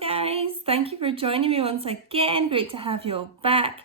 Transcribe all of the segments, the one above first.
guys, thank you for joining me once again. Great to have you all back.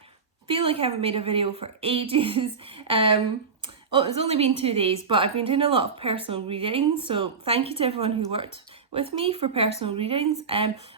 Feel like I haven't made a video for ages. It's only been 2 days, but I've been doing a lot of personal readings, so thank you to everyone who worked with me for personal readings.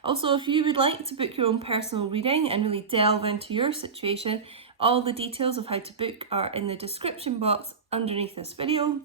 Also, if you would like to book your own personal reading and really delve into your situation, all the details of how to book are in the description box underneath this video.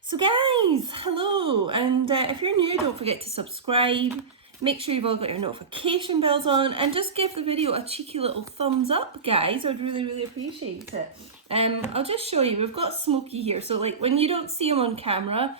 So guys, hello, and if you're new, don't forget to subscribe. Make sure you've all got your notification bells on, and just give the video a cheeky little thumbs up, guys. I'd really appreciate it. I'll just show you. We've got Smokey here, so like when you don't see him on camera,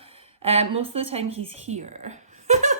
most of the time he's here.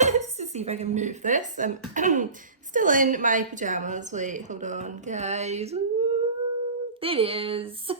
Let's just see if I can move this. I'm still in my pajamas. Wait, hold on, guys. Woo, there it is.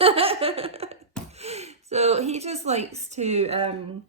So he just likes to,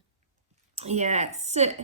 sit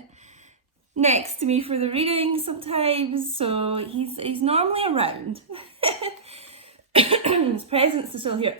next to me for the reading sometimes. So he's normally around. His presence is still here.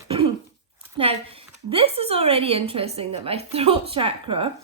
Now, this is already interesting that my throat chakra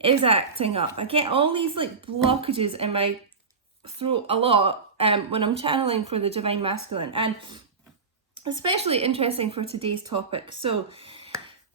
is acting up. I get all these like blockages in my throat a lot when I'm channeling for the Divine Masculine, and especially interesting for today's topic. So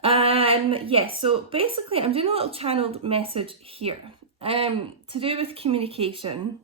so basically I'm doing a little channeled message here to do with communication.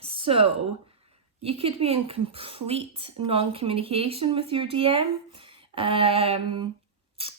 So you could be in complete non-communication with your DM,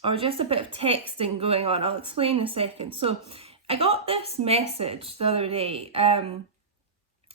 or just a bit of texting going on. I'll explain in a second. So I got this message the other day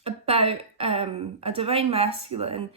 about a Divine Masculine,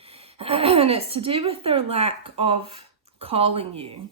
and it's to do with their lack of calling you.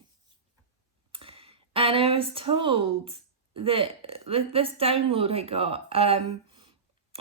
And I was told that this download I got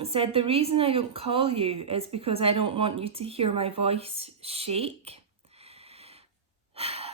said the reason I don't call you is because I don't want you to hear my voice shake.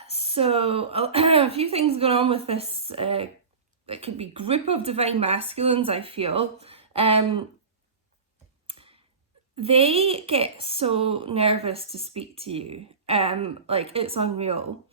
So a few things going on with this. It could be group of Divine Masculines, I feel. They get so nervous to speak to you. Like it's unreal.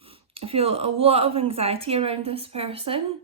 I feel a lot of anxiety around this person.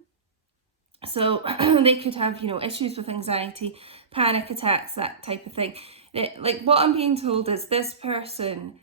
So they could have, issues with anxiety, panic attacks, that type of thing. Like what I'm being told is this person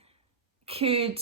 could,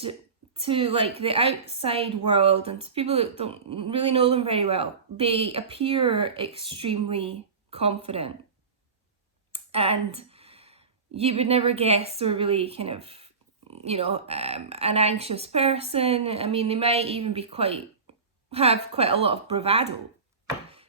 to like the outside world and to people that don't really know them very well, they appear extremely confident. And you would never guess they're really kind of, an anxious person. I mean, they might even have quite a lot of bravado,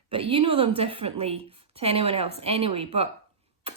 but you know them differently to anyone else anyway. But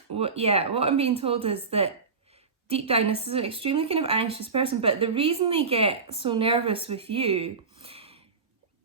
what I'm being told is that deep down, this is an extremely kind of anxious person, but the reason they get so nervous with you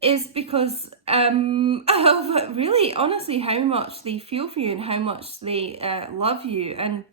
is because of really, honestly, how much they feel for you and how much they love you. And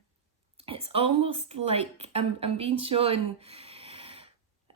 it's almost like I'm being shown,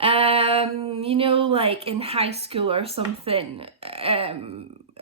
like in high school or something,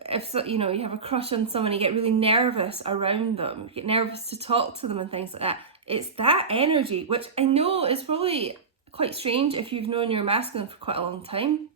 if you have a crush on someone, you get really nervous around them, you get nervous to talk to them and things like that. It's that energy, which I know is probably quite strange if you've known your masculine for quite a long time,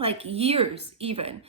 like years even,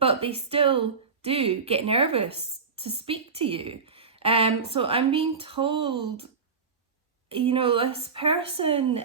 but they still do get nervous to speak to you. So I'm being told, this person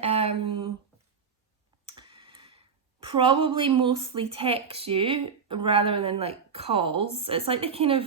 probably mostly texts you rather than like calls. It's like they kind of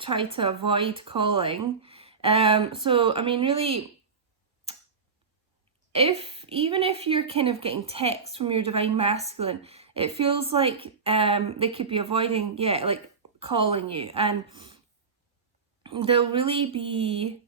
try to avoid calling. So I mean, really, even if you're kind of getting texts from your Divine Masculine, it feels like they could be avoiding, like calling you, and they'll really be,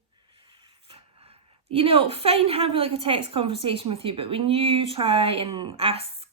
fine having like a text conversation with you, but when you try and ask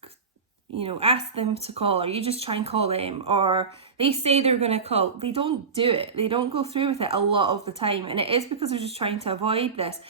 them to call, or you just try and call them, or they say they're going to call, they don't do it. They don't go through with it a lot of the time, and it is because they're just trying to avoid this.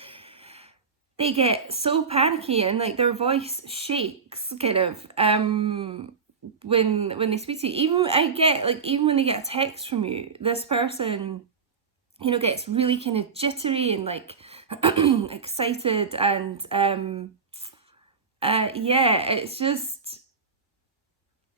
They get so panicky and like their voice shakes kind of when they speak to you. Even when they get a text from you, this person gets really kind of jittery and like excited, and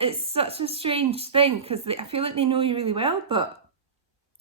it's such a strange thing because I feel like they know you really well, but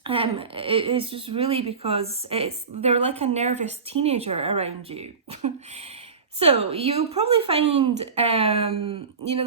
It is just really because they're like a nervous teenager around you. So you'll probably find,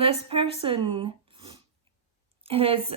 this person has,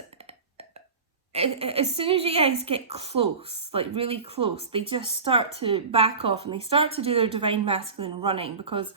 as soon as you guys get close, like really close, they just start to back off and they start to do their divine masculine running because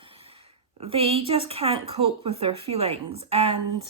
they just can't cope with their feelings. And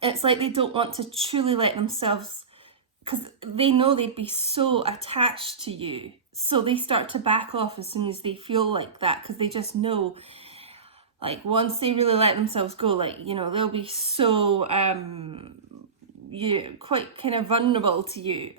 it's like they don't want to truly let themselves, because they know they'd be so attached to you. So they start to back off as soon as they feel like that, because they just know, like, once they really let themselves go, like, they'll be so quite kind of vulnerable to you.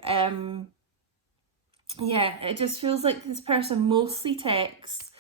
It just feels like this person mostly texts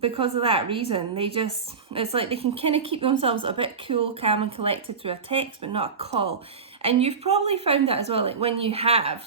because of that reason. It's like they can kind of keep themselves a bit cool, calm and collected through a text, but not a call. And you've probably found that as well, like when you have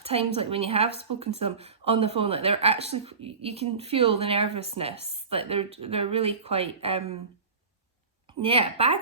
spoken to them on the phone, like they're actually, you can feel the nervousness, like they're really quite bag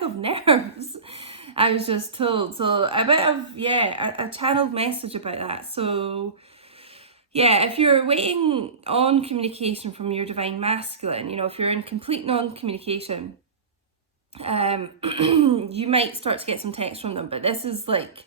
of nerves. I was just told. So a bit of a channeled message about that. So if you're waiting on communication from your divine masculine, if you're in complete non-communication, you might start to get some text from them, but this is like,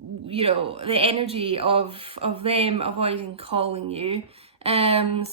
the energy of them avoiding calling you. Like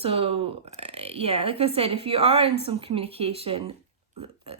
I said, if you are in some communication,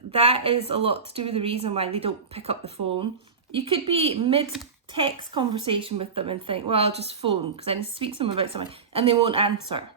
that is a lot to do with the reason why they don't pick up the phone. You could be mid-text conversation with them and think, well, I'll just phone because I need to speak to them about something, and they won't answer.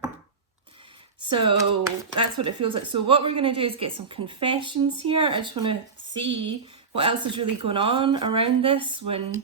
So that's what it feels like. So what we're going to do is get some confessions here. I just want to see what else is really going on around this when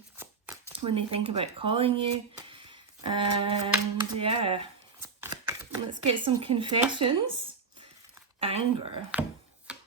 they think about calling you. And let's get some confessions. Anger.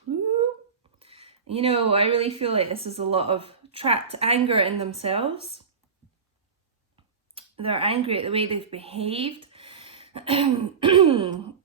Woo. I really feel like this is a lot of trapped anger in themselves. They're angry at the way they've behaved.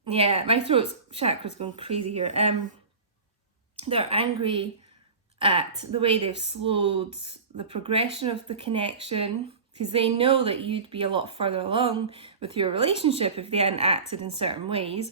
My throat's chakra's going crazy here. They're angry at the way they've slowed the progression of the connection, because they know that you'd be a lot further along with your relationship if they hadn't acted in certain ways.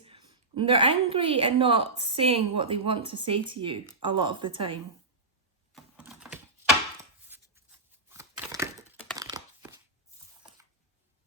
And they're angry and not saying what they want to say to you a lot of the time.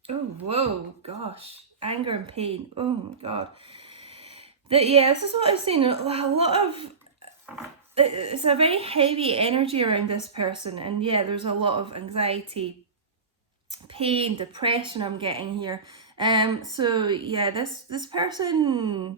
Oh, whoa, gosh. Anger and pain. Oh, my God. This is what I was saying. It's a very heavy energy around this person. And there's a lot of anxiety, pain, depression I'm getting here. This person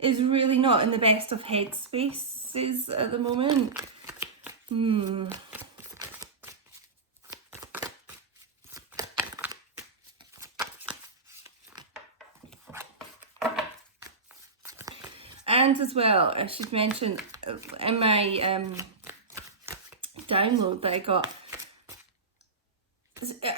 is really not in the best of headspaces at the moment. And as well, I should mention in my download that I got,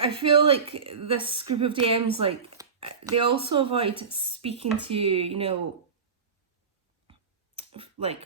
I feel like this group of DMs, like, they also avoid speaking to you, like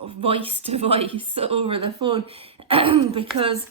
voice to voice over the phone because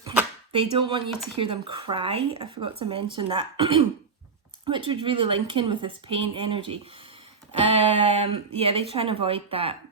they don't want you to hear them cry. I forgot to mention that, which would really link in with this pain energy. They try and avoid that.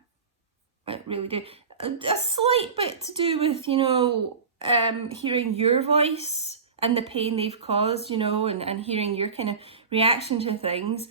I really do. A slight bit to do with, hearing your voice and the pain they've caused, and hearing your kind of reaction to things,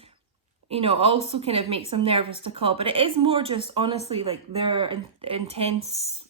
also kind of makes them nervous to call. But it is more just, honestly, like their intense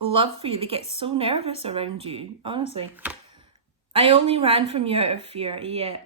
love for you. They get so nervous around you, honestly. I only ran from you out of fear.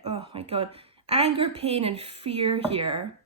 Oh my God. Anger, pain and fear here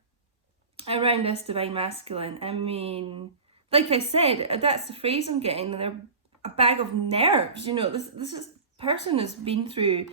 around this divine masculine. I mean, like I said, that's the phrase I'm getting. They're a bag of nerves. This person has been through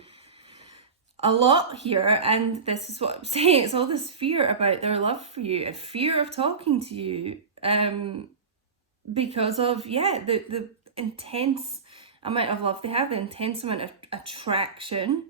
a lot here, and this is what I'm saying. It's all this fear about their love for you, a fear of talking to you, because of the intense amount of love they have, the intense amount of attraction.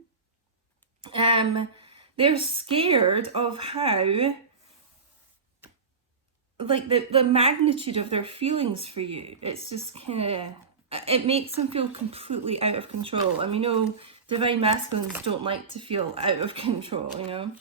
They're scared of how like the magnitude of their feelings for you. It's just kind of, it makes them feel completely out of control. And we know divine masculines don't like to feel out of control, you know.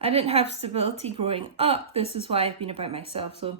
I didn't have stability growing up. This is why I've been about myself. So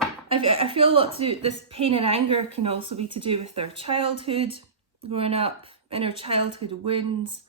I feel a lot to do, this pain and anger can also be to do with their childhood, growing up, inner childhood wounds,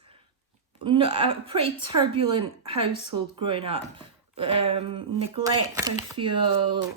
a pretty turbulent household growing up, neglect, I feel,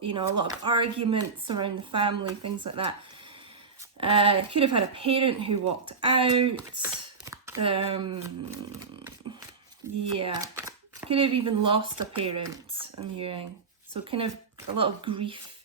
you know, a lot of arguments around the family, things like that. Could have had a parent who walked out, yeah, could have even lost a parent, I'm hearing. So kind of a lot of grief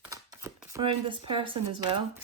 around this person as well.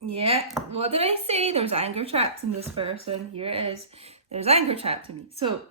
Yeah, what did I say? There's anger trapped in this person. Here it is. There's anger trapped in me. So,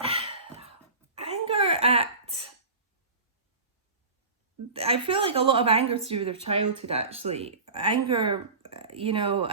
anger at... I feel like a lot of anger to do with their childhood, actually. Anger, you know,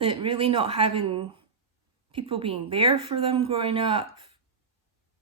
it really not having people being there for them growing up.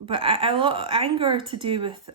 But a lot of anger to do with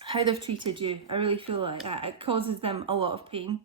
how they've treated you. I really feel like that. It causes them a lot of pain.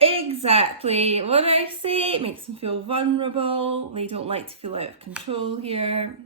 Exactly. What did I say? It makes them feel vulnerable. They don't like to feel out of control here.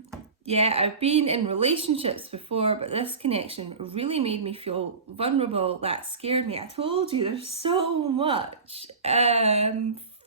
Yeah, I've been in relationships before, but this connection really made me feel vulnerable. That scared me. I told you, there's so much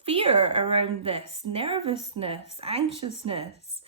fear around this, nervousness, anxiousness.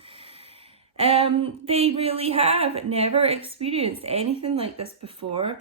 They really have never experienced anything like this before.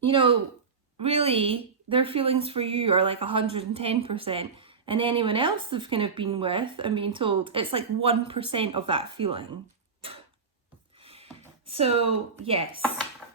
You know, really, their feelings for you are like 110%. And anyone else they've kind of been with and being told it's like 1% of that feeling. So, yes,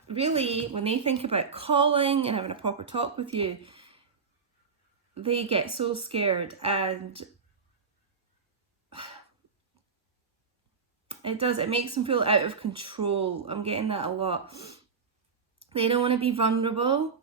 really, when they think about calling and having a proper talk with you, they get so scared, and it makes them feel out of control. I'm getting that a lot. They don't want to be vulnerable.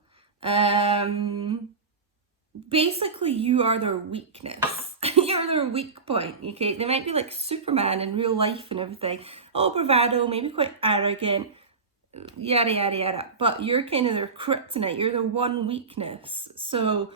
Basically, you are their weakness. You're their weak point, okay? They might be like Superman in real life and everything. All bravado, maybe quite arrogant, yada, yada, yada. But you're kind of their kryptonite. You're their one weakness. So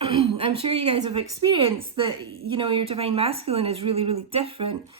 I'm sure you guys have experienced that, you know, your divine masculine is really, really different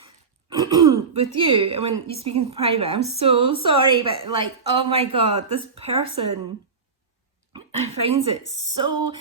with you. And when you speak in private, I'm so sorry, but like, oh my God, this person finds it so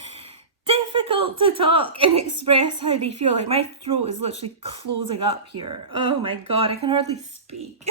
difficult to talk and express how they feel. Like my throat is literally closing up here. Oh my God, I can hardly speak.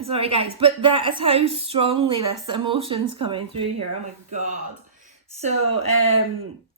Sorry guys, but that is how strongly this emotion's coming through here. Oh my God. So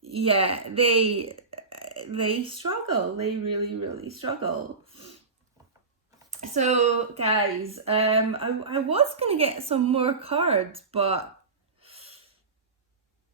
yeah, they struggle. They really, really struggle. So guys, I was gonna get some more cards, but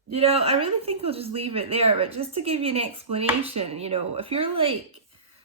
you know, I really think I'll just leave it there. But just to give you an explanation, you know, if you're like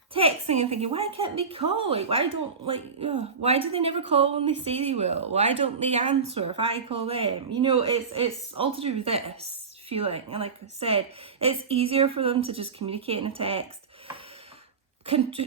texting and thinking, why can't they call? Like, why do they never call when they say they will? Why don't they answer if I call them? You know, it's all to do with this feeling. And like I said, it's easier for them to just communicate in a text.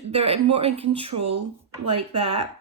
They're more in control like that.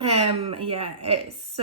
Yeah, it's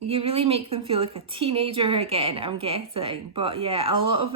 you really make them feel like a teenager again, I'm getting. But yeah, a lot of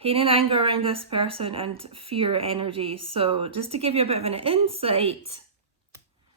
pain and anger around this person and fear energy. So just to give you a bit of an insight,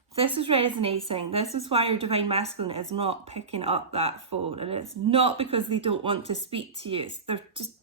if this is resonating, this is why your divine masculine is not picking up that phone. And it's not because they don't want to speak to you. They're just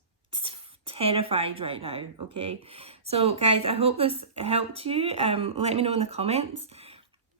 terrified right now, okay? So guys, I hope this helped you. Let me know in the comments.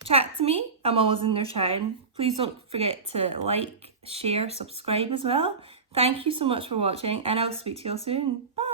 Chat to me. I'm always in there chatting. Please don't forget to like, share, subscribe as well. Thank you so much for watching, and I'll speak to you all soon. Bye.